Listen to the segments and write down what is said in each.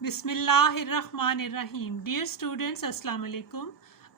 बिस्मिल्लाहिर्रहमानिर्रहीम। Dear students, अस्सलाम वालेकुम।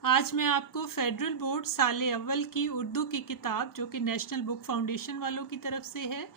आज मैं आपको फेडरल बोर्ड साल अव्वल की उर्दू की किताब जो कि नेशनल बुक फाउंडेशन वालों की तरफ से है,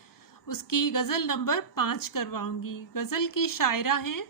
उसकी गज़ल नंबर 5 करवाऊंगी। गज़ल की शायरा हैं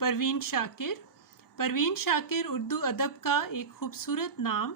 परवीन शाकिर। परवीन शाकिर उर्दू अदब का एक खूबसूरत नाम।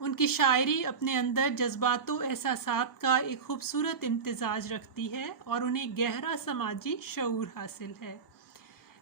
उनकी शायरी अपने अंदर जज्बातों एहसासात का एक खूबसूरत इम्तिजाज रखती है और उन्हें गहरा समाजी शऊर हासिल है।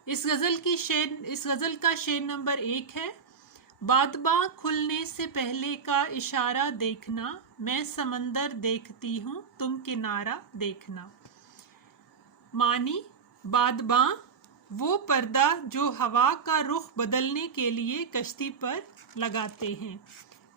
इस गज़ल का शेर नंबर 1 है। बादबां खुलने से पहले का इशारा देखना, मैं समंदर देखती हूँ तुम किनारा देखना। मानी, बादबां वो पर्दा जो हवा का रुख बदलने के लिए कश्ती पर लगाते हैं,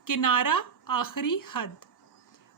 किनारा आखिरी हद।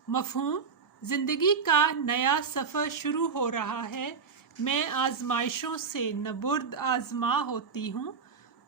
मफ़हूम, ज़िंदगी का नया सफ़र शुरू हो रहा है, मैं आजमाइशों से न बुर्द आजमा होती हूँ,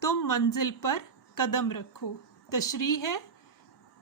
तुम मंजिल पर कदम रखो। तशरीह है,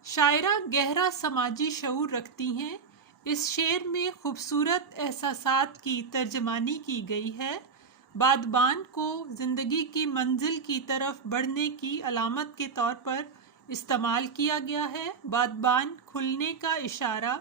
शायरा गहरा समाजी शऊर रखती हैं। इस शेर में खूबसूरत एहसासात की तर्जमानी की गई है। बादबान को ज़िंदगी की मंजिल की तरफ बढ़ने की अलामत के तौर पर इस्तेमाल किया गया है। बादबान खुलने का इशारा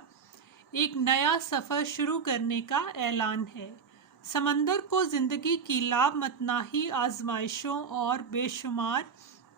एक नया सफ़र शुरू करने का ऐलान है। समंदर को ज़िंदगी की लामतनाही आजमाइशों और बेशुमार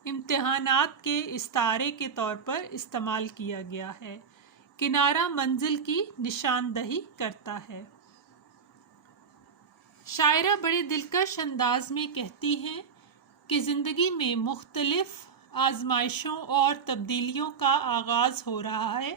इम्तिहानात के इस्तारे के तौर पर इस्तेमाल किया गया है। किनारा मंजिल की निशानदही करता है। शायरा बड़े दिलकश अंदाज में कहती हैं कि ज़िंदगी में मुख्तलिफ़ आजमाइशों और तब्दीलियों का आगाज़ हो रहा है।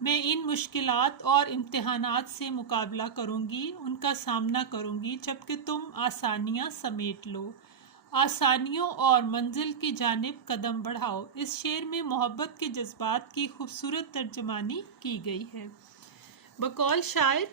मैं इन मुश्किलात और इम्तिहानात से मुकाबला करूँगी, उनका सामना करूँगी, जबकि तुम आसानियाँ समेट लो। आसानियों और मंजिल की जानिब कदम बढ़ाओ। इस शेर में मोहब्बत के जज्बात की खूबसूरत तर्जमानी की गई है। बकौल शायर,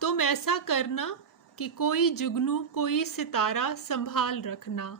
तुम ऐसा करना कि कोई जुगनू कोई सितारा संभाल रखना,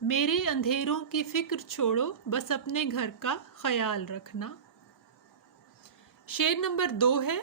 मेरे अंधेरों की फिक्र छोड़ो, बस अपने घर का ख्याल रखना। शेर नंबर 2 है।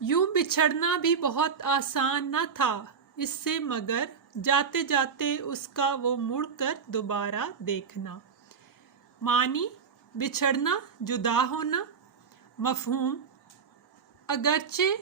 यूं बिछड़ना भी बहुत आसान न था इससे, मगर जाते जाते उसका वो मुड़ कर दोबारा देखना। मानी, बिछड़ना जुदा होना। मफहूम, अगरचे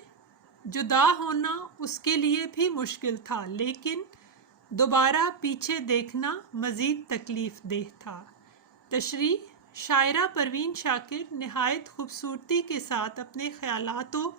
जुदा होना उसके लिए भी मुश्किल था, लेकिन दोबारा पीछे देखना मज़ीद तकलीफ़ देह था। तशरीह, शायरा परवीन शाकिर निहायत खूबसूरती के साथ अपने ख़यालातों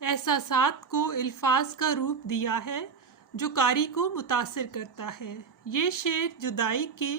एहसासात को अल्फाज का रूप दिया है जो कारी को मुतासिर करता है। ये शेर जुदाई के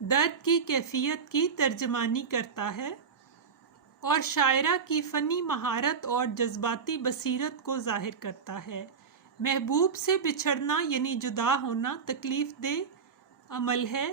दर्द की कैफियत की तर्जमानी करता है और शायरा की फ़नी महारत और जज्बाती बसीरत को ज़ाहिर करता है। महबूब से बिछड़ना यानी जुदा होना तकलीफ़ देह अमल है।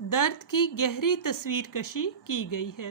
दर्द की गहरी तस्वीर कशी की गई है।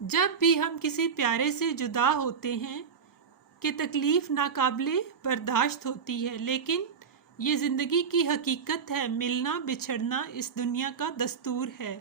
जब भी हम किसी प्यारे से जुदा होते हैं कि तकलीफ़ नाकाबिले बर्दाश्त होती है, लेकिन ये ज़िंदगी की हकीकत है। मिलना बिछड़ना इस दुनिया का दस्तूर है।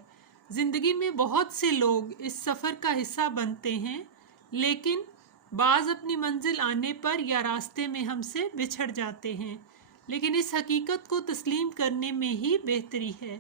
ज़िंदगी में बहुत से लोग इस सफ़र का हिस्सा बनते हैं, लेकिन बाज़ अपनी मंजिल आने पर या रास्ते में हमसे बिछड़ जाते हैं, लेकिन इस हकीकत को तस्लीम करने में ही बेहतरी है।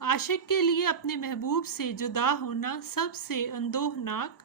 आशिक के लिए अपने महबूब से जुदा होना सबसे अंदोहनाक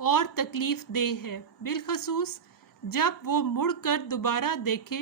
और तकलीफ़ देह है, बिलखसूस जब वो मुड़ कर दोबारा देखे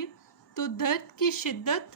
तो दर्द की शिद्दत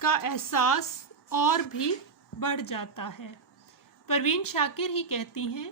का एहसास और भी बढ़ जाता है। परवीन शाकिर ही कहती हैं,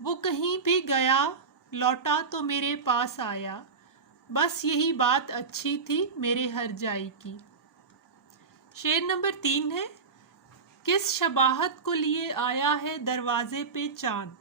वो कहीं भी गया लौटा तो मेरे पास आया, बस यही बात अच्छी थी मेरे हर जाई की। शेर नंबर 3 है। किस शबाहत को लिए आया है दरवाजे पे चांद,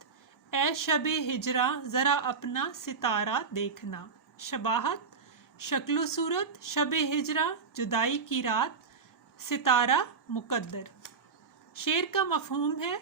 ए शबे हिजरा ज़रा अपना सितारा देखना। शबाहत शक्ल सूरत, शबे हिजरा जुदाई की रात, सितारा मुकद्दर। शेर का मफहूम है,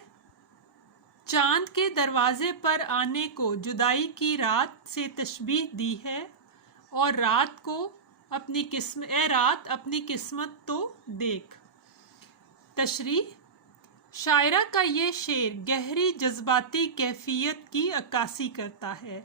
चांद के दरवाजे पर आने को जुदाई की रात से तशबीह दी है और रात को रात अपनी किस्मत तो देख। तशरीह, शायरा का ये शेर गहरी जज्बाती कैफियत की अक्कासी करता है।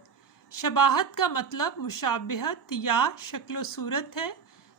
शबाहत का मतलब मुशाबहत या शक्ल सूरत है।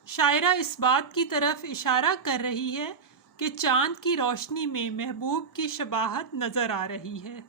शायरा इस बात की तरफ इशारा कर रही है कि चाँद की रोशनी में महबूब की शबाहत नज़र आ रही है।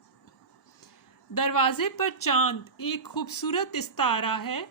दरवाज़े पर चाँद एक खूबसूरत इस्तारा है।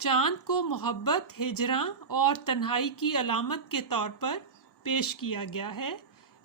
चाँद को मोहब्बत, हिजरां और तन्हाई की अलामत के तौर पर पेश किया गया है।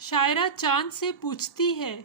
शायरा चाँद से पूछती है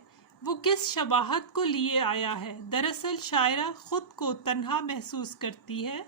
वो किस शबाहत को लिए आया है। दरअसल शायरा ख़ुद को तन्हा महसूस करती है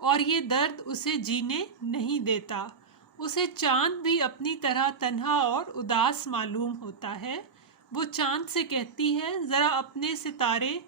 और ये दर्द उसे जीने नहीं देता। उसे चाँद भी अपनी तरह तन्हा और उदास मालूम होता है। वो चाँद से कहती है, ज़रा अपने सितारे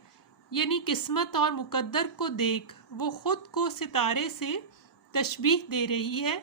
यानी किस्मत और मुकद्दर को देख। वो ख़ुद को सितारे से तशबीह दे रही है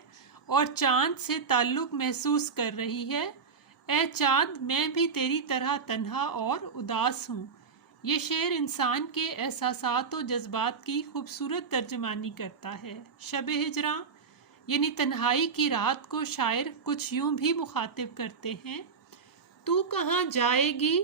और चाँद से ताल्लुक़ महसूस कर रही है। ए चाँद, मैं भी तेरी तरह तन्हा और उदास हूँ। ये शेर इंसान के एहसासात और जज्बात की खूबसूरत तर्जमानी करता है। शब हिजरां यानी तन्हाई की रात को शायर कुछ यूँ भी मुखातिब करते हैं, तू कहाँ जाएगी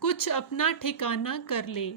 कुछ अपना ठिकाना कर ले,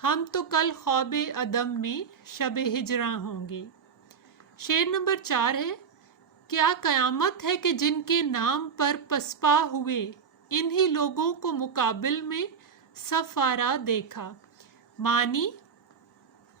हम तो कल ख्वाबे अदम में शब हिजरां होंगे। शेर नंबर 4 है, क्या क़यामत है कि जिनके नाम पर पसपा हुए, इन्हीं लोगों को मुकाबिल में सफारा देखा। मानी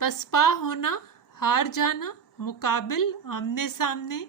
पसपा होना, हार जाना, मुकाबिल आमने सामने,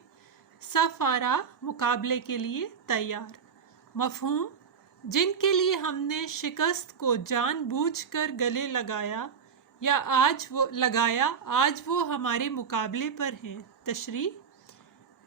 सफारा मुकाबले के लिए तैयार। मफहूम जिनके लिए हमने शिकस्त को जानबूझकर गले लगाया या आज वो हमारे मुकाबले पर हैं। तशरीह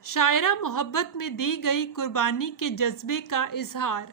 शायरा मोहब्बत में दी गई कुर्बानी के जज्बे का इजहार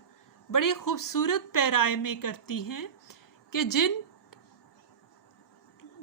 बड़े खूबसूरत पैराए में करती हैं कि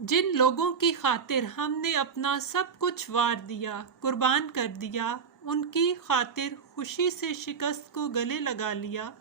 जिन लोगों की खातिर हमने अपना सब कुछ वार दिया, कुर्बान कर दिया, उनकी खातिर खुशी से शिकस्त को गले लगा लिया,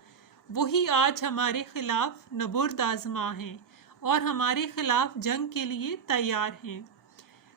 वही आज हमारे ख़िलाफ़ नबुर्द आज़मा हैं और हमारे ख़िलाफ़ जंग के लिए तैयार हैं।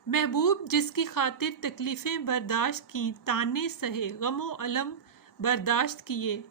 महबूब जिसकी खातिर तकलीफ़ें बर्दाश्त की, ताने सहे, गमो अलम बर्दाश्त किए,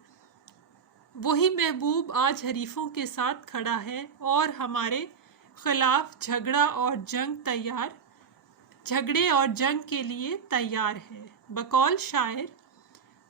वही महबूब आज हरीफों के साथ खड़ा है और हमारे ख़िलाफ़ झगड़े और जंग के लिए तैयार है। बकौल शायर,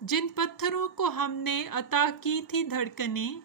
जिन पत्थरों को हमने अता की थी धड़कनें,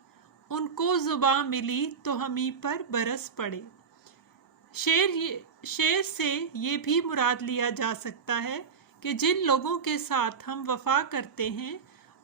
उनको ज़ुबां मिली तो हमी पर बरस पड़े। शेर से ये भी मुराद लिया जा सकता है कि जिन लोगों के साथ हम वफ़ा करते हैं,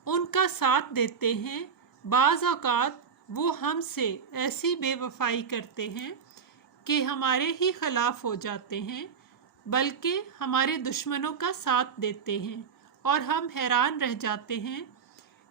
उनका साथ देते हैं, बाज़ औक़ात वो हमसे ऐसी बेवफ़ाई करते हैं कि हमारे ही ख़िलाफ़ हो जाते हैं, बल्कि हमारे दुश्मनों का साथ देते हैं और हम हैरान रह जाते हैं।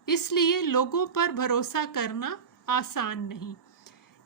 इसलिए लोगों पर भरोसा करना आसान नहीं।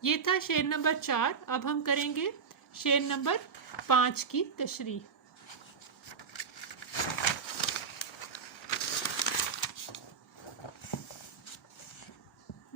ये था शेर नंबर 4। अब हम करेंगे शेर नंबर 5 की तशरीह।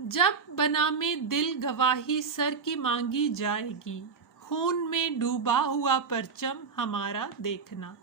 जब बना में दिल गवाही सर की मांगी जाएगी, खून में डूबा हुआ परचम हमारा देखना।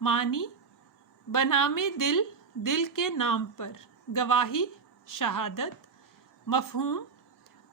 मानी बना में दिल के नाम पर, गवाही शहादत। मफहूम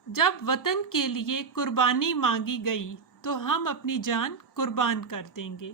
जब वतन के लिए कुर्बानी मांगी गई तो हम अपनी जान कुर्बान कर देंगे।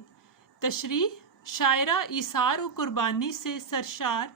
तशरीह शायरा इसार और कुर्बानी से सरशार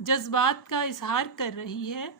जज्बात का इजहार कर रही है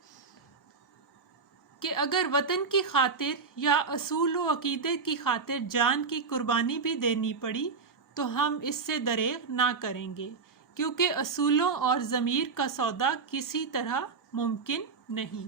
कि अगर वतन की खातिर या असूल व अकीदे की खातिर जान की कुर्बानी भी देनी पड़ी तो हम इससे दरेग ना करेंगे, क्योंकि असूलों और ज़मीर का सौदा किसी तरह मुमकिन नहीं।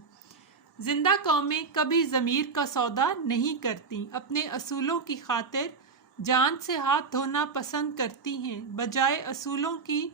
ज़िंदा कौमें कभी ज़मीर का सौदा नहीं करती, अपने असूलों की खातिर जान से हाथ धोना पसंद करती हैं बजाय असूलों की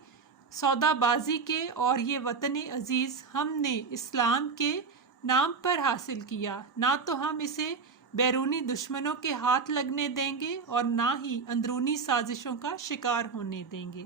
सौदाबाजी के। और ये वतन अज़ीज़ हमने इस्लाम के नाम पर हासिल किया, ना तो हम इसे बैरूनी दुश्मनों के हाथ लगने देंगे और ना ही अंदरूनी साजिशों का शिकार होने देंगे।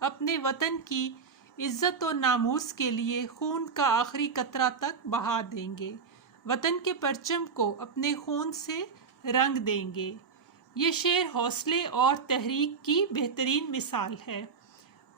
अपने वतन की इज़्ज़त और नामूस के लिए खून का आखिरी कतरा तक बहा देंगे, वतन के परचम को अपने खून से रंग देंगे। ये शेर हौसले और तहरीक की बेहतरीन मिसाल है।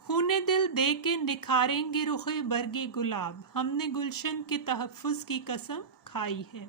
खूने दिल दे के निखारेंगे रुखे बरगे गुलाब, हमने गुलशन के तहफ़्फ़ुज़ की कसम खाई है।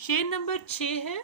शेर नंबर 6 है,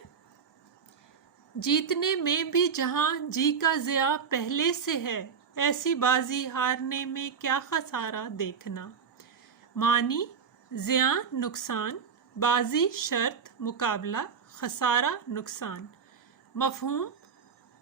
जीतने में भी जहां जी का ज़िया पहले से है, ऐसी बाजी हारने में क्या खसारा देखना। मानी ज़िया नुकसान, बाजी शर्त मुकाबला, खसारा नुकसान। मफहूम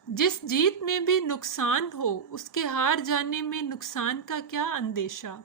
जिस जीत में भी नुकसान हो उसके हार जाने में नुकसान का क्या अंदेशा।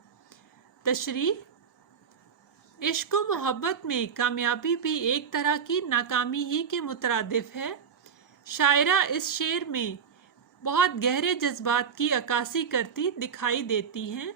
तशरीह इश्क व मोहब्बत में कामयाबी भी एक तरह की नाकामी ही के मुतरादिफ है। शायरा इस शेर में बहुत गहरे जज्बात की अक्कासी करती दिखाई देती हैं।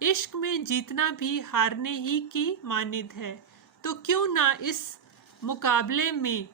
इश्क में जीतना भी हारने ही की मानिद है, तो क्यों ना इस मुकाबले में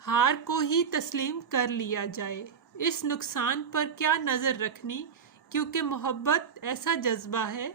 हार को ही तस्लीम कर लिया जाए। इस नुकसान पर क्या नज़र रखनी, क्योंकि मोहब्बत ऐसा जज्बा है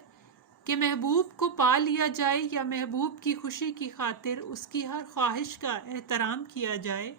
कि महबूब को पा लिया जाए या महबूब की खुशी की खातिर उसकी हर ख्वाहिश का एहतराम किया जाए,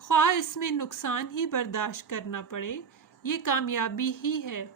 ख्वाह इसमें नुकसान ही बर्दाश्त करना पड़े, ये कामयाबी ही है।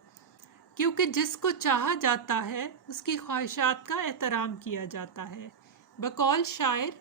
क्योंकि जिसको चाहा जाता है उसकी ख्वाहिशात का एहतराम किया जाता है। बकौल शायर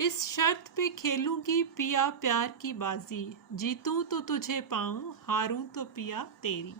इस शर्त पे खेलूंगी पिया प्यार की बाजी, जीतूं तो तुझे पाऊं, हारूं तो पिया तेरी।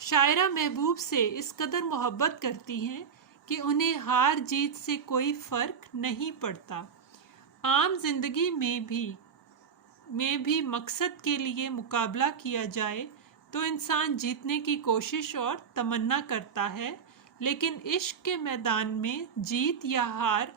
शायरा महबूब से इस कदर मोहब्बत करती हैं कि उन्हें हार जीत से कोई फ़र्क नहीं पड़ता। आम जिंदगी में भी मकसद के लिए मुकाबला किया जाए तो इंसान जीतने की कोशिश और तमन्ना करता है, लेकिन इश्क के मैदान में जीत या हार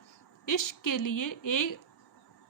इश्क के लिए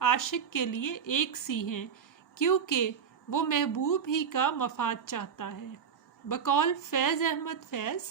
आशिक के लिए एक सी हैं, क्योंकि वो महबूब ही का मफाद चाहता है। बकौल फैज़ अहमद फैज़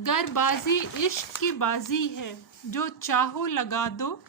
गर बाजी इश्क की बाजी है, जो चाहो लगा दो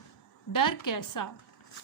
डर कैसा।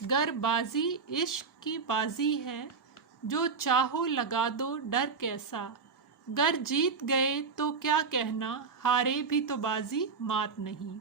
गर बाजी इश्क की बाजी है, जो चाहो लगा दो डर कैसा। गर जीत गए तो क्या कहना, हारे भी तो बाजी मात नहीं।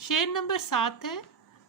शेर नंबर 7 है।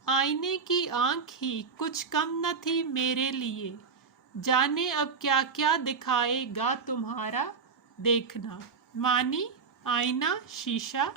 आईने की आँख ही कुछ कम न थी मेरे लिए, जाने अब क्या क्या दिखाएगा तुम्हारा देखना। मानी आईना शीशा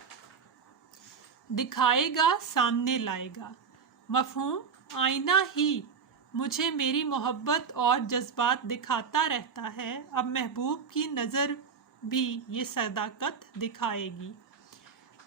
दिखाएगा, सामने लाएगा। मफहूम आईना ही मुझे मेरी मोहब्बत और जज्बात दिखाता रहता है, अब महबूब की नज़र भी ये सदाकत दिखाएगी।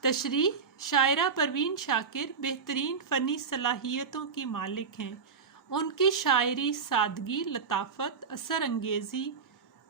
तशरीह शायरा परवीन शाकिर बेहतरीन फ़नी सलाहियतों की मालिक हैं। उनकी शायरी सादगी, लताफत, असर अंगेज़ी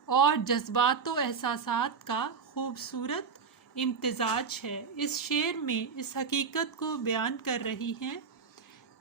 और जज्बात व एहसासात का खूबसूरत इम्तिजाज है। इस शेर में इस हकीकत को बयान कर रही हैं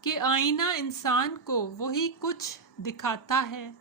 कि आईना इंसान को वही कुछ दिखाता है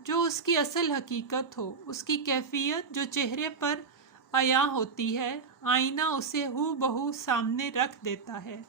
जो उसकी असल हकीकत हो। उसकी कैफियत जो चेहरे पर अयां होती है, आईना उसे हूबहू सामने रख देता है।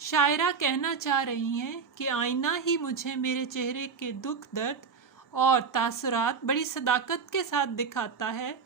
शायरा कहना चाह रही हैं कि आईना ही मुझे मेरे चेहरे के दुख, दर्द और तासुरात बड़ी सदाकत के साथ दिखाता है।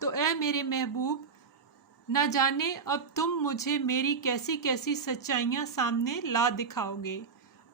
तो ए मेरे महबूब, न जाने अब तुम मुझे मेरी कैसी कैसी सच्चाइयाँ सामने ला दिखाओगे।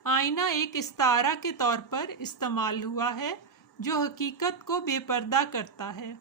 आईना एक इस्तारा के तौर पर इस्तेमाल हुआ है जो हकीकत को बेपर्दा करता है।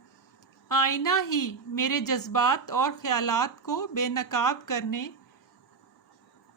आईना ही मेरे जज्बात और ख्यालात को बेनकाब करने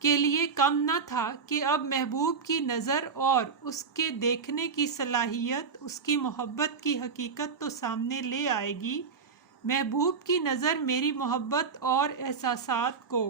के लिए कम न था कि अब महबूब की नज़र और उसके देखने की सलाहियत उसकी मोहब्बत की हकीकत तो सामने ले आएगी। महबूब की नज़र मेरी मोहब्बत और एहसासात को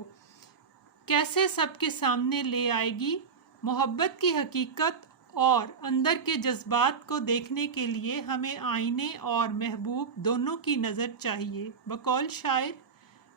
कैसे सबके सामने ले आएगी। मोहब्बत की हकीकत और अंदर के जज्बात को देखने के लिए हमें आईने और महबूब दोनों की नज़र चाहिए। बकौल शायर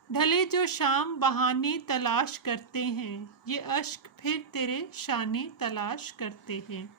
ढले जो शाम बहाने तलाश करते हैं, ये अश्क फिर तेरे शाने तलाश करते हैं।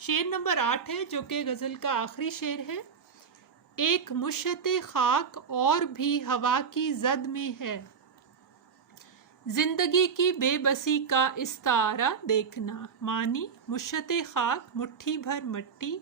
शेर नंबर 8 है जो कि गज़ल का आखिरी शेर है। एक मुश्तते खाक और भी हवा की जद में है, जिंदगी की बेबसी का इस्तारा देखना। मानी मुश्तते खाक मुट्ठी भर मट्टी,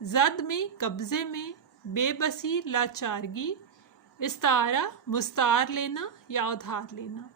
जद में कब्ज़े में, बेबसी लाचारगी, इस्तारा मुस्तार लेना या उधार लेना।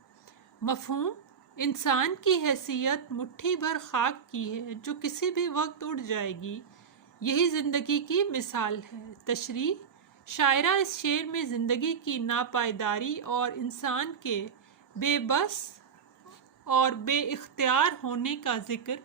मफहूम इंसान की हैसियत मुट्ठी भर खाक की है जो किसी भी वक्त उड़ जाएगी, यही ज़िंदगी की मिसाल है। तशरीह शायरा इस शेर में ज़िंदगी की नापायदारी और इंसान के बेबस और बेइख्तियार होने का ज़िक्र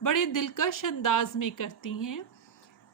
बड़े दिलकश अंदाज में करती हैं।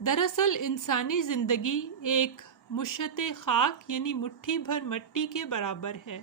दरअसल इंसानी ज़िंदगी एक मुश्त खाक यानी मुट्ठी भर मट्टी के बराबर है।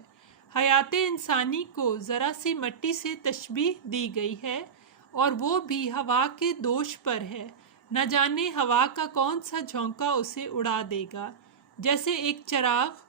हयात इंसानी को ज़रा सी मट्टी से तशबीह दी गई है और वो भी हवा के दोष पर है। न जाने हवा का कौन सा झोंका उसे उड़ा देगा। जैसे एक चिराग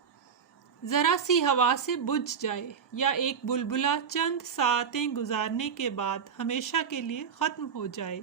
ज़रा सी हवा से बुझ जाए या एक बुलबुला चंद साअतें गुजारने के बाद हमेशा के लिए ख़त्म हो जाए।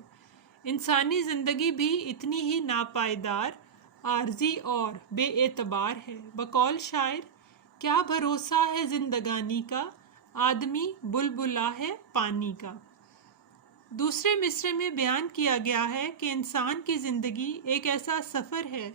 इंसानी ज़िंदगी भी इतनी ही नापायदार, आर्जी और बेएतबार है। बकौल शायर, क्या भरोसा है ज़िंदगानी का, आदमी बुलबुला है पानी का। दूसरे मिसरे में बयान किया गया है कि इंसान की ज़िंदगी एक ऐसा सफ़र है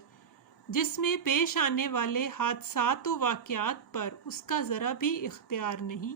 जिसमें पेश आने वाले हादसात व वाक़यात पर उसका ज़रा भी इख्तियार नहीं।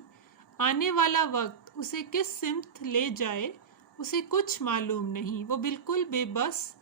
आने वाला वक्त उसे किस सिमत ले जाए उसे कुछ मालूम नहीं। वो बिल्कुल बेबस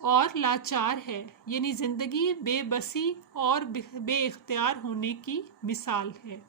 और लाचार है। यानी ज़िंदगी बेबसी और बेइख्तियार होने की मिसाल है।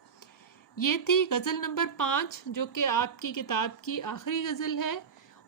ये थी गज़ल नंबर 5 जो कि आपकी किताब की आखिरी गज़ल है।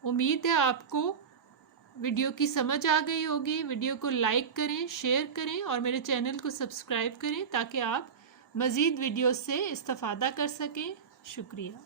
उम्मीद है आपको वीडियो की समझ आ गई होगी। वीडियो को लाइक करें, शेयर करें और मेरे चैनल को सब्सक्राइब करें ताकि आप मज़ीद वीडियो से इस्तेफ़ादा कर सकें। शुक्रिया।